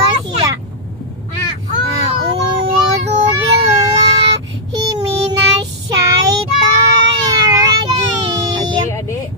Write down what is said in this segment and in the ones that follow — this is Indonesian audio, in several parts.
Ghashiyah. A'udzu billahi minasyaitonir rajim.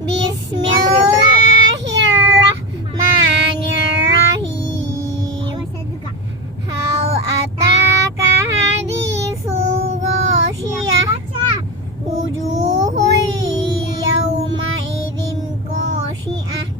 Bismillahirrahmanirrahim. Hal ataka haditsul Ghashiyah. Wujuhun yawma idzin khashi'ah.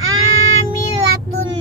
Amilatun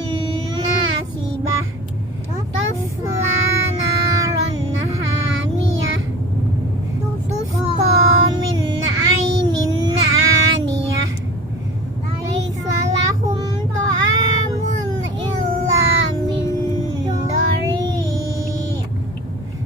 nasibah. Tasla naron hamiyah. Tusqa min ainin aniyah. Laisa lahum ta'amun illa min dari.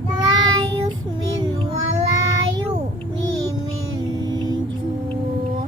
La yusmin wa la yughni min ju'.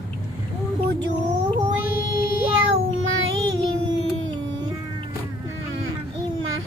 Wujuhun yawma idzin na'imah.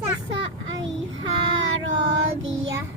Sa'aiha radiyah.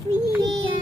Fi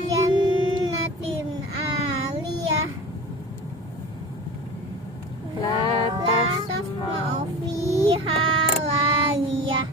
jannatin aliyah. La tasma'u fiha laghiyah.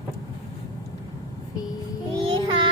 Fiha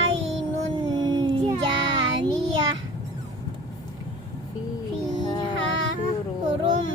ainun janiyah. Fiha hurum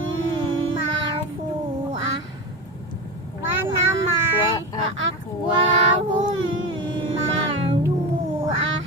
marfu'ah. Wa akwahum mardu'ah.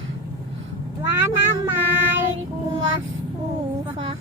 Wa namariku masfufah.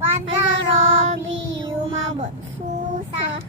Wa zarabiyu mabsusah.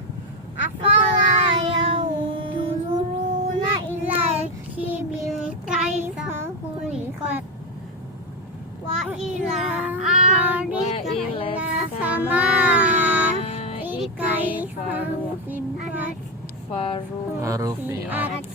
Afala yanzuruna ilal ibil kaifa khuliqat. Wa ila ardi ila samai kaifa rufi'at. Farufi'at.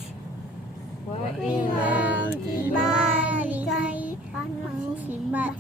Wa ila jibali kaifa nusibat.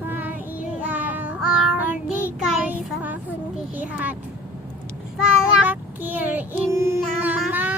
Wa ila ardi kaifa futihat. Falakir innama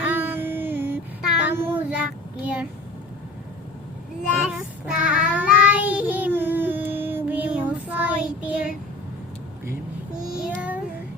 anta muzakkir. Lasta alaihim bimusaitir.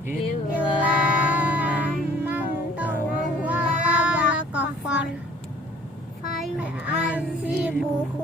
Illa man tawalla wa kafar. Fayu'adzibuhu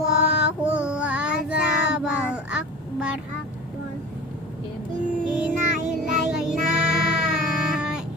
Allahul azabal akbar. Inna ilaina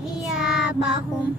iyabahum.